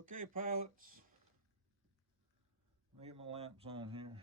Okay, pilots, let me get my lamps on here.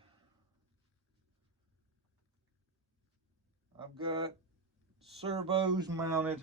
I've got servos mounted.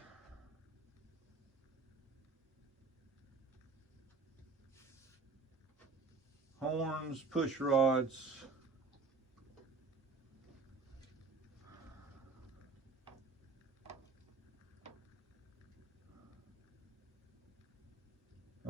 Horns, push rods.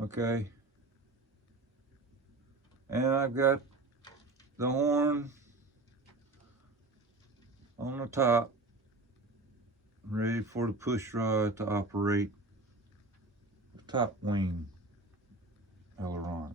Okay. And I've got the horn on the top, ready for the push rod to operate the top wing ailerons.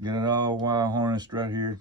Get it all wire harnessed right here.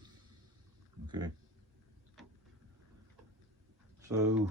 Okay. So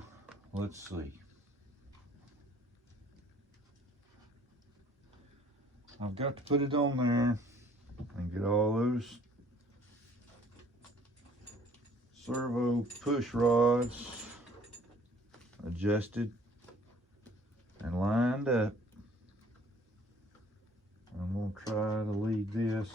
let's see. I've got to put it on there and get all those servo push rods adjusted and lined up. I'm going to try to lead this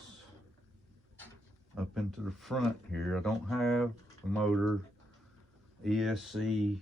up into the front here. I don't have a motor, ESC,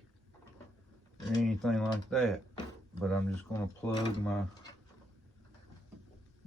or anything like that, but I'm just going to plug my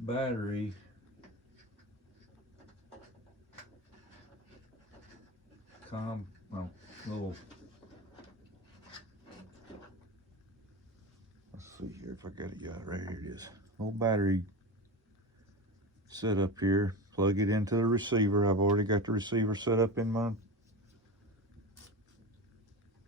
battery little, let's see here if I got it. Yeah, right here it is. Little battery set up here. Plug it into the receiver. I've already got the receiver set up in my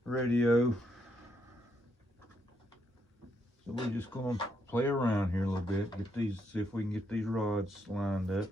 radio. So we're just going to play around here a little bit, get these, see if we can get these rods lined up.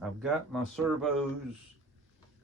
I've got my servos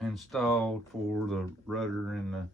installed for the rudder and the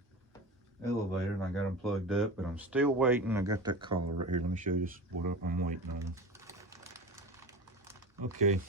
elevator, and I got them plugged up, but I'm still waiting. I got that collar right here. Let me show you what I'm waiting on. Okay.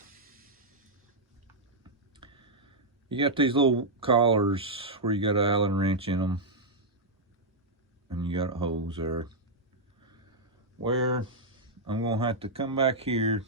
You got these little collars where you got an Allen wrench in them, and you got holes there. Where I'm gonna have to come back here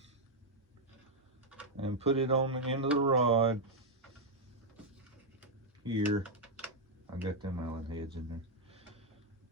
and put it on the end of the rod here. I got them Allen heads in there.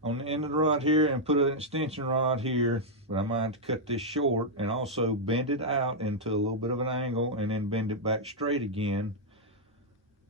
On the end of the rod here, and put an extension rod here, but I might have to cut this short and also bend it out into a little bit of an angle and then bend it back straight again,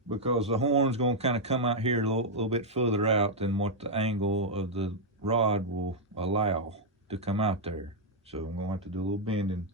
because the horn's going to kind of come out here a little bit further out than what the angle of the rod will allow to come out there. So I'm going to have to do a little bending.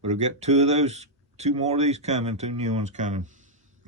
But I've got two more of these coming, two new ones coming.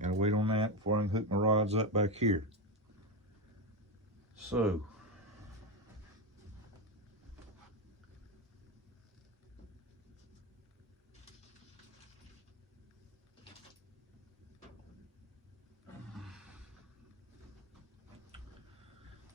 Gotta wait on that before I can hook my rods up back here. So,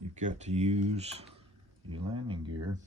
you've got to use your landing gear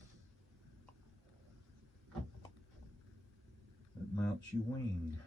that mounts your wing.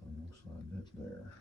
So I'm gonna slide that there.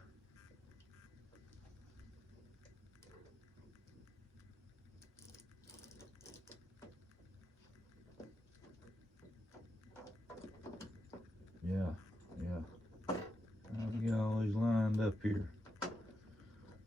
Yeah. I'll get all these lined up here.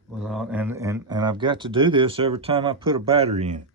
Well, and I've got to do this every time I put a battery in it.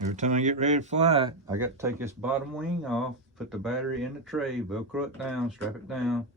Every time I get ready to fly, I got to take this bottom wing off, put the battery in the tray, Velcro it down, strap it down.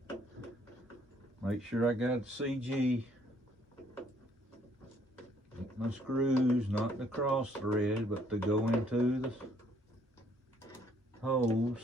Make sure I got the CG. Get my screws, not the cross thread, but to go into the holes.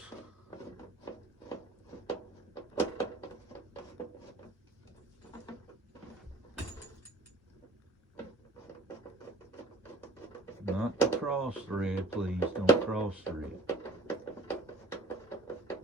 Not the cross thread, please. Don't cross thread.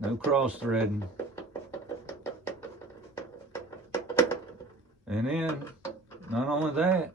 No cross threading. And then, not only that,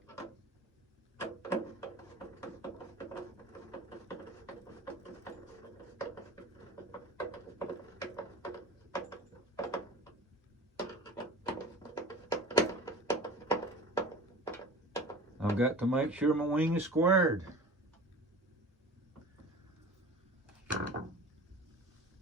I've got to make sure my wing is squared.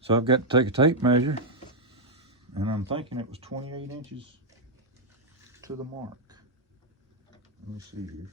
So I've got to take a tape measure, and I'm thinking it was 28 inches to the mark. Let me see here.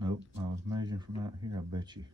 Nope, I was measuring from out here, I bet you.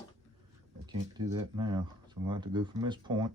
I can't do that now, so I'm going to have to go from this point.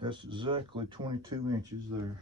That's exactly 22 inches there.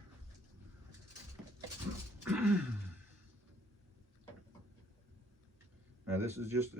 Now this is just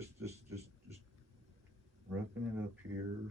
roughing it up here.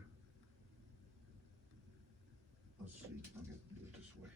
Let's see, I got to do it this way.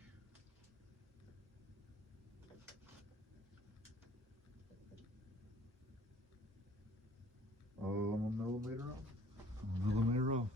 Oh, I'm a millimeter off. I'm a millimeter off.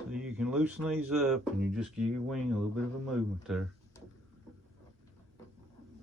So you can loosen these up and you just give your wing a little bit of a movement there.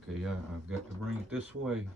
Okay, I've got to bring it this way.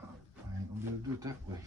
I ain't gonna be able to do it that way.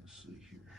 Let's see here.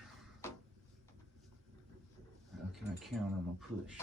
How can I counter my push?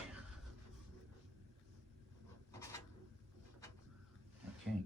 I can't.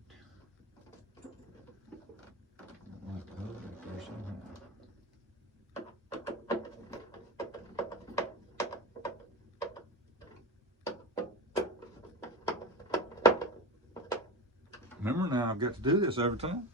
I'll have to hold it there somehow. Remember now, I've got to do this every time.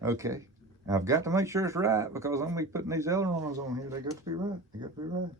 Okay, I've got to make sure it's right because I'm gonna be putting these ailerons on here. They got to be right. They got to be right.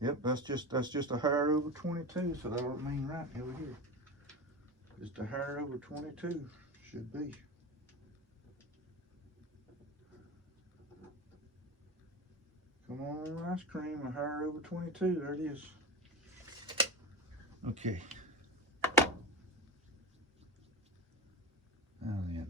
Yep, that's just a hair over 22, so that would mean right over here. Just a hair over 22 should be. Come on, ice cream, a hair over 22. There it is. Okay. Now then,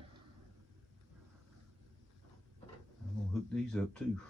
I'm gonna hook these up too.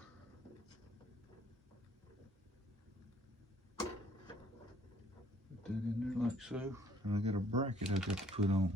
Put that in there like so, and I got a bracket I got to put on.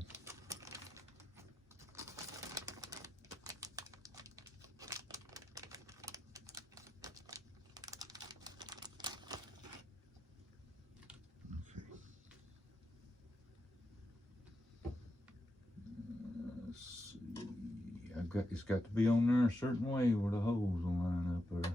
It's got to be on there a certain way where the holes will line up there.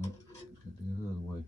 Nope, it's got to go the other way.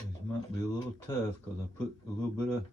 These might be a little tough because I put a little bit of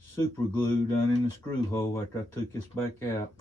super glue down in the screw hole after I took this back out.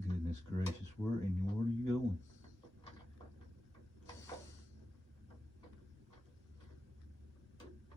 Goodness gracious, where in the world are you going?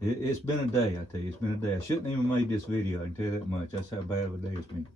It's been a day, I tell you, it's been a day. I shouldn't even made this video, I can tell you that much. That's how bad of a day it's been.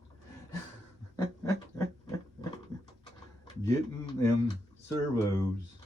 Getting them servos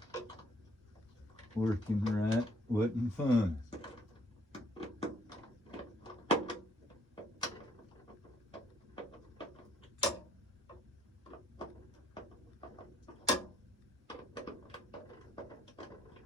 working right wasn't fun.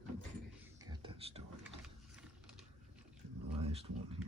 Okay, got that started. The last one here.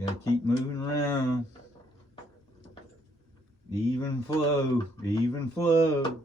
Gotta keep moving around. Even flow, even flow.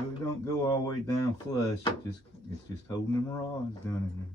really don't go all the way down flush. It's just holding them rods down in there.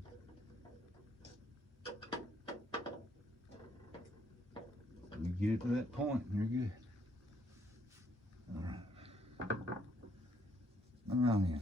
You get it to that point, and you're good. All right. Now then.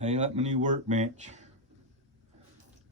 Hey, like my new workbench.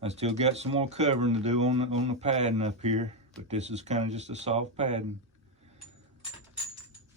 I still got some more covering to do on the padding up here, but this is kind of just a soft padding.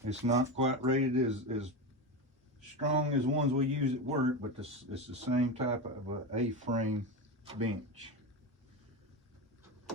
It's not quite rated as strong as ones we use at work, but it's the same type of a A-frame bench.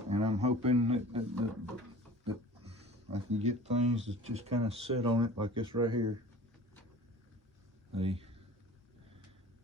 And I'm hoping that I can get things that just kind of sit on it like this right here.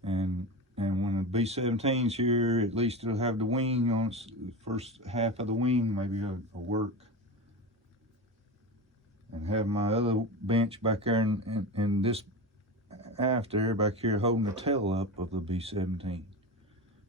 And when the B-17's here, at least it'll have the wing on its first half of the wing, maybe a work. And have my other bench back there and this aft there back here holding the tail up of the B-17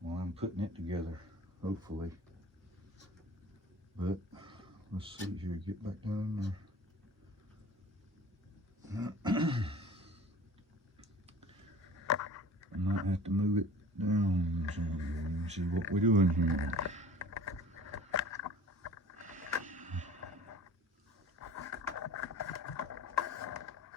while I'm putting it together, hopefully. But let's see here, get back down there. I might have to move it down and see what we're doing here.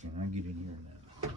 Can I get in here now?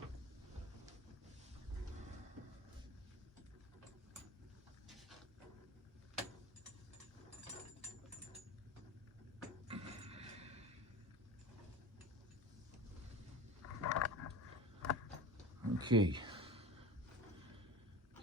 Okay.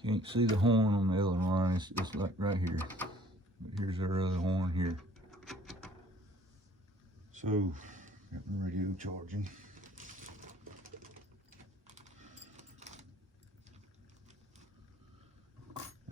Can't see the horn on the aileron. It's like right here. But here's our other horn here. So, got my radio charging.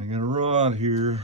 I got a rod here.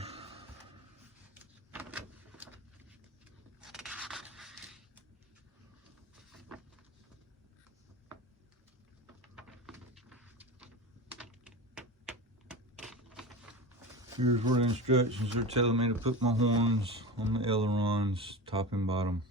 Here's where the instructions are telling me to put my horns on the ailerons, top and bottom.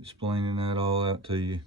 Explaining that all out to you.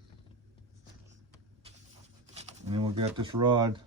And then we've got this rod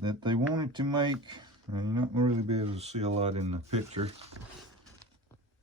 that they wanted to make, and you're not going to really be able to see a lot in the picture.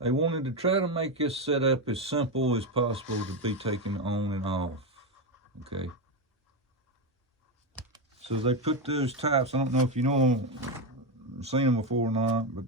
They wanted to try to make this setup as simple as possible to be taken on and off, okay? So they put those types, I don't know if you know them, seen them before or not, but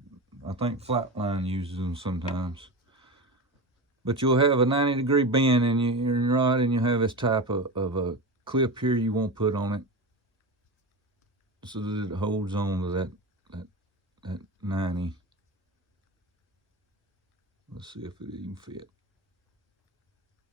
I think Flatline uses them sometimes. But you'll have a 90-degree bend in your rod, and you'll have this type of a clip here you won't put on it, so that it holds on to that 90. Let's see if it even fit.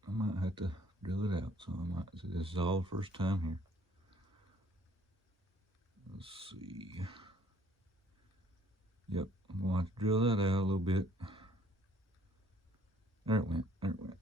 I might have to drill it out, so I might see. This is all the first time here. Let's see. Yep, I'm going to have to drill that out a little bit. There it went, there it went.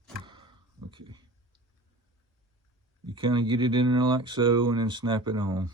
Okay. You kind of get it in there like so, and then snap it on.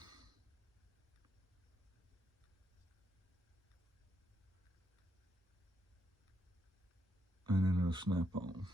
And then it'll snap on.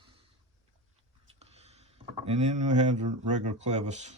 And then we have the regular clevis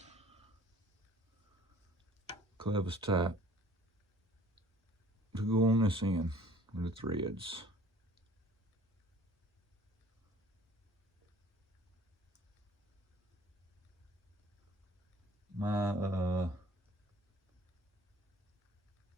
type to go on this end with the threads. My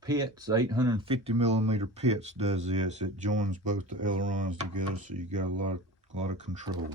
Pitts, 850 millimeter Pitts does this. It joins both the ailerons together, so you got a lot of control.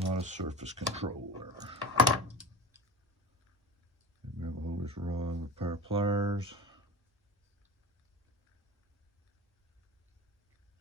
A lot of surface control there. Grab a hold of this rod with a pair of pliers.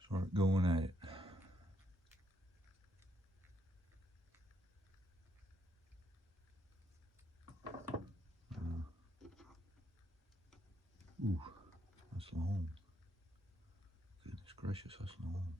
Start going at it. That's long. Goodness gracious, that's long.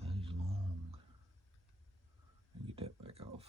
That is long. Get that back off.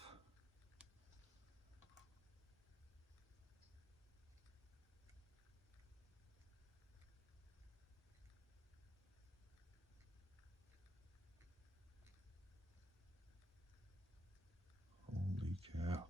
Holy cow.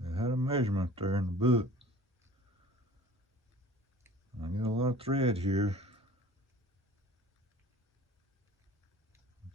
They had a measurement there in the book. I got a lot of thread here.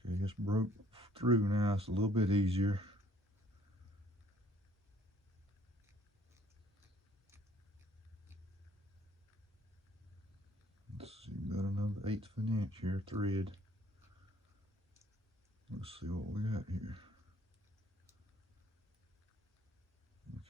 Okay, it's broke through now. It's a little bit easier. Let's see, got another 1/8 of an inch here, thread. Let's see what we got here.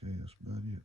Okay, that's about it.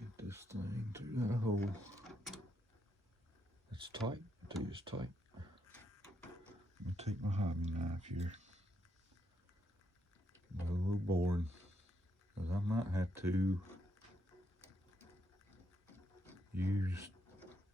Get this thing through that hole. It's tight. I tell you, it's tight. Let me take my hobby knife here. Got a little board, because I might have to use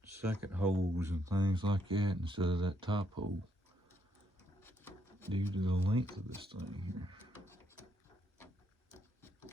second holes and things like that instead of that top hole, due to the length of this thing here. I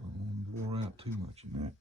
don't want to bore out too much in that.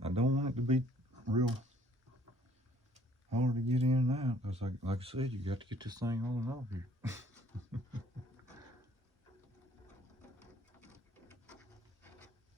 I don't want it to be real hard to get in and out, because like I said, you got to get this thing on and off here.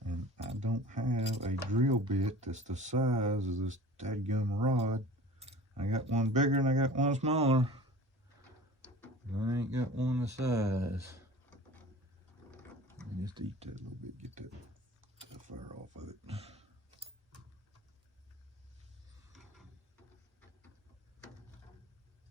And I don't have a drill bit that's the size of this dadgum rod. I got one bigger and I got one smaller. I ain't got one the size. Let me just eat that a little bit, get that fire off of it.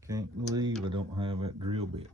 Can't believe I don't have that drill bit.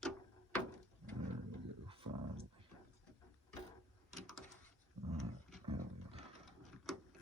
There we go, finally. Alright, there we go.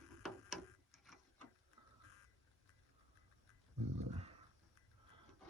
Look there.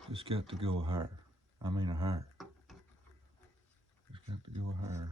Just got to go higher. I mean a higher. Just got to go higher.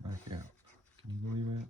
Back out. Can you believe that?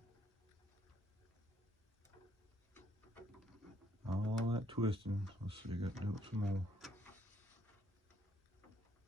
All that twisting. Let's see, I got to do it some more.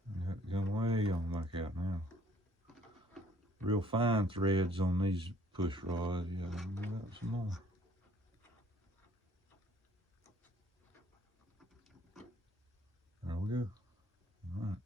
I got to come way on back out now. Real fine threads on these push rods. Yeah, I can do that some more. There we go. Alright.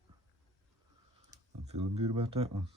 I'm feeling good about that one.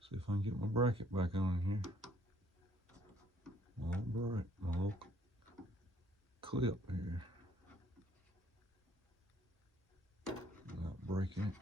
See if I can get my bracket back on in here. My little clip here. Without breaking it.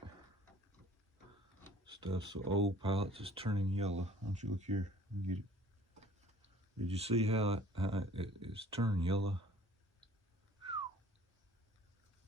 Stuff's so old, pallets is turning yellow. Why don't you look here and get it? Did you see how it's turned yellow?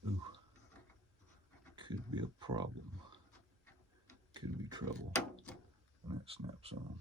Ooh. Could be a problem. Could be trouble when that snaps on.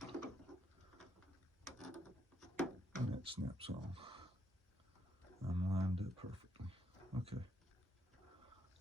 And that snaps on. I'm lined up perfectly. Okay.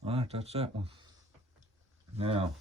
Alright, that's that one. Now,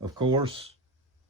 of course,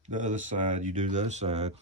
the other side, you do the other side.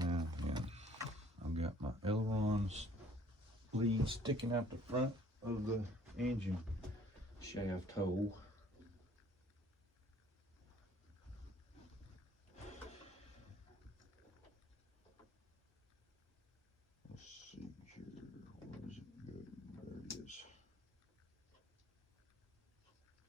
Now, yeah, I've got my ailerons lead sticking out the front of the engine. shaft hole. Let's see here, where does it go? There it is.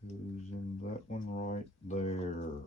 Goes in that one right there.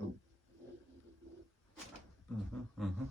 Oh. Alright,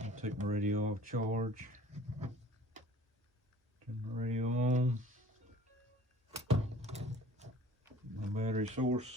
I'll take my radio off charge. Turn my radio on. My battery source.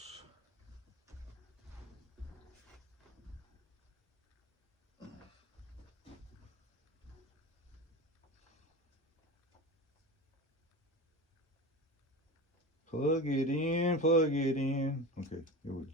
Plug it in, plug it in. Okay, here we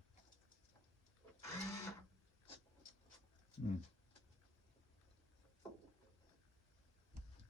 go.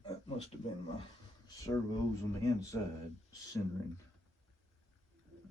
That must have been my servos on the inside centering.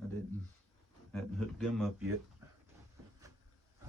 I hadn't hooked them up yet.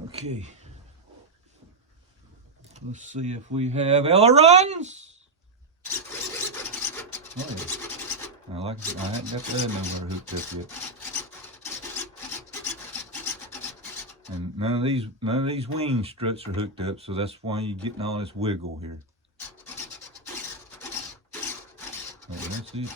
Okay. Let's see if we have ailerons. Oh, I hadn't got the other number hooked up yet. And none of these wing struts are hooked up, so that's why you're getting all this wiggle here. Oh, that's it.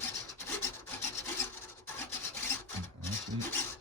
That's it.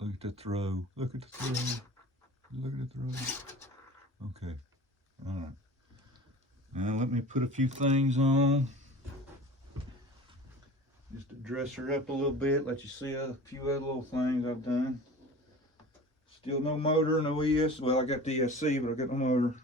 Look at the throw. Look at the throw. Look at the throw. Okay. Alright. Now let me put a few things on. Just to dress her up a little bit, let you see a few other little things I've done. Still no motor, no ES. Well, I got the ESC, but I got no motor.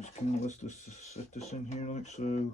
Just kind of let's just set this in here like so.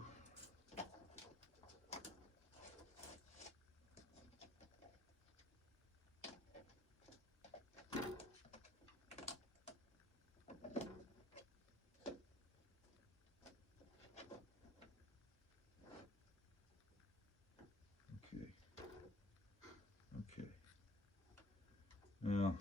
Now,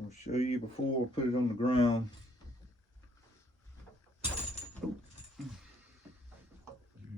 I'll show you before I put it on the ground. Oh.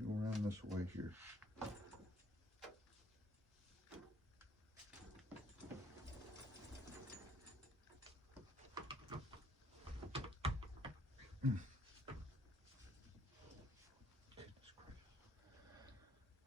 Go around this way here.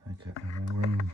I got no room.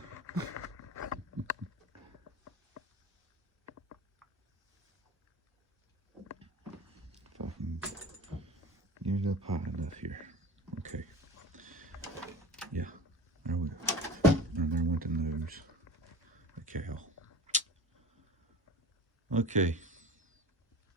Get it up high enough here. Okay. Yeah. There we go. And there went the nose. The cow. Okay.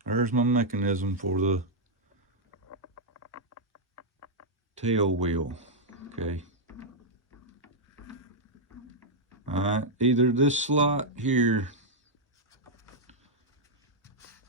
There's my mechanism for the tail wheel. Okay. Alright. Either this slot here.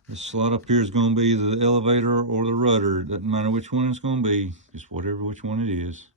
This slot up here is going to be the elevator or the rudder. It doesn't matter which one it's going to be. Just which one it is.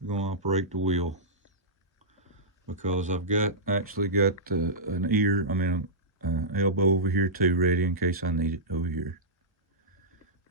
We're going to operate the wheel. Because I've actually got an elbow over here too, ready in case I need it over here.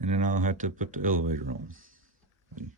And then I'll have to put the elevator on. See?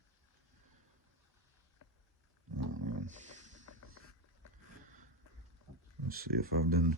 Let's see if I've done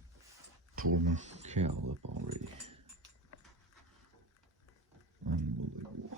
tore my cowl up already. Unbelievable.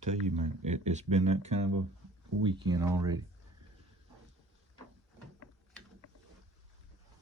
Tell you, man, it's been that kind of a weekend already.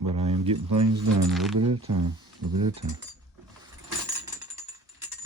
But I am getting things done a little bit at a time. A little bit at a time.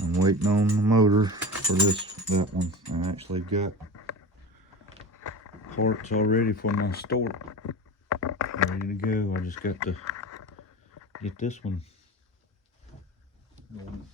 I'm waiting on the motor for that one. I actually got parts already for my stork. Ready to go. I just got to get this one going.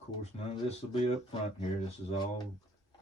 Of course, none of this will be up front here. This is all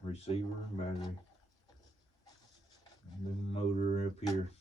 receiver, battery, and then motor up here.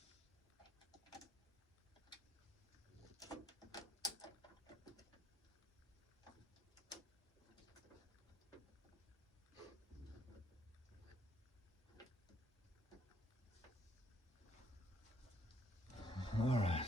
All right,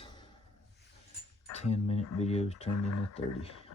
10-minute videos turned into 30.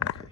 Okay.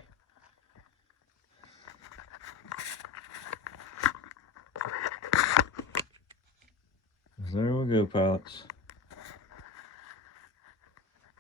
There we go, pilots.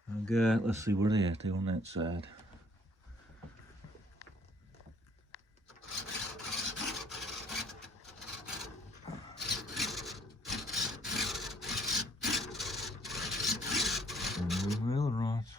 I got, let's see where they at. They on that side. Ailerons.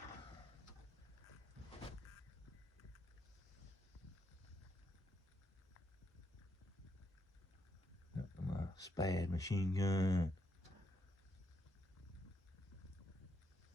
Got my SPAD machine gun.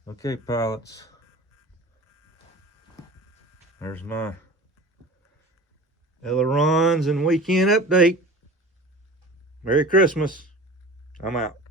Okay, pilots. There's my ailerons and weekend update. Merry Christmas. I'm out.